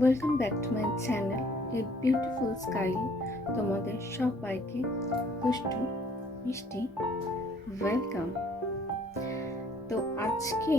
Welcome back to my channel a beautiful sky. তোমাদের সবাইকে দুষ্টু মিষ্টি ওয়েলকাম। তো আজকে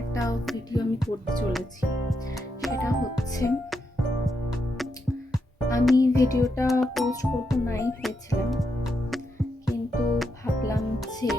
একটা ভিডিও আমি করতে চলেছি। সেটা হচ্ছে, আমি ভিডিওটা পোস্ট করতে নাই ভেবেছিলাম, কিন্তু ভাবলাম যে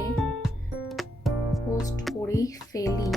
পোস্ট করেই ফেলি।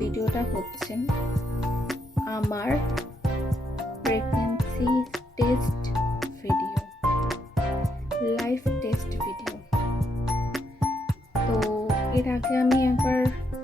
ভিডিওটা হচ্ছে আমার pregnancy test video, live test video. তো এর আগে আমি একবার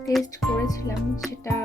টেস্ট করেছিলাম, সেটা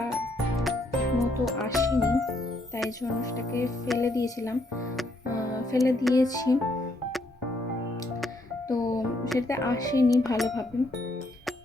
মতো আসেনি, তাই জন্য সেটাকে ফেলে দিয়েছি। তো সেটাতে আসেনি ভালোভাবে,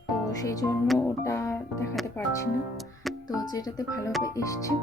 তো সেই জন্য ওটা দেখাতে পারছি না। তো যেটাতে ভালোভাবে এসছে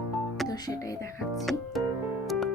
তো সেটাই দেখাচ্ছি।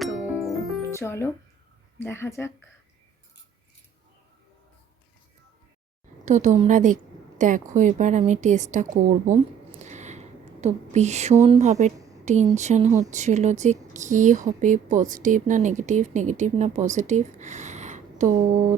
তো চলো দেখা যাক। তো তোমরা দেখো এবার আমি টেস্টটা করব। তো ভীষণভাবে টেনশন হচ্ছিল যে কি হবে, পজিটিভ না নেগেটিভ, নেগেটিভ না পজিটিভ। তো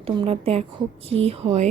তোমরা দেখো কি হয়।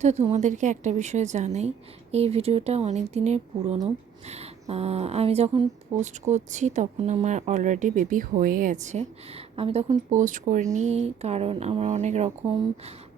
তো তোমাদেরকে একটা বিষয় জানাই, এই ভিডিওটা অনেক দিনের পুরনো। আমি যখন পোস্ট করছি তখন আমার অলরেডি বেবি হয়ে গেছে। আমি তখন পোস্ট করিনি, কারণ আমার অনেক রকম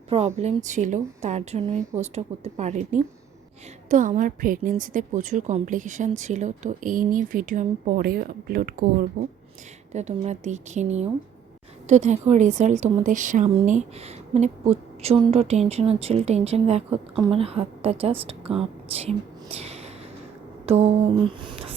প্রবলেম ছিল, তার জন্য আমি পোস্টটা করতে পারিনি। তো আমার প্রেগনেন্সিতে প্রচুর কমপ্লিকেশান ছিল, তো এই নিয়ে ভিডিও আমি পরে আপলোড করব, তো তোমরা দেখে নিও। তো দেখো রেজাল্ট তোমাদের সামনে। মানে প্রচণ্ড টেনশন হচ্ছিলো, টেনশন দেখো আমার হাতটা জাস্ট কাঁপছে। তো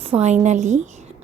ফাইনালি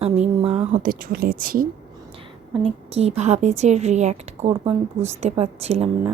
আমি মা হতে চলেছি। মানে কীভাবে যে রিয়্যাক্ট করবো আমি বুঝতে পারছিলাম না,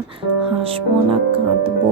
হাসবো না কাঁদবো,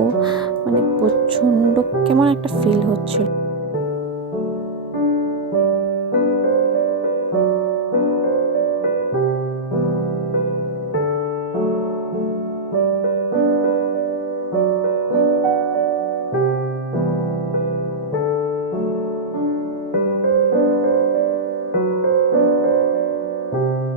মানে প্রচণ্ড কেমন একটা ফিল হচ্ছিল।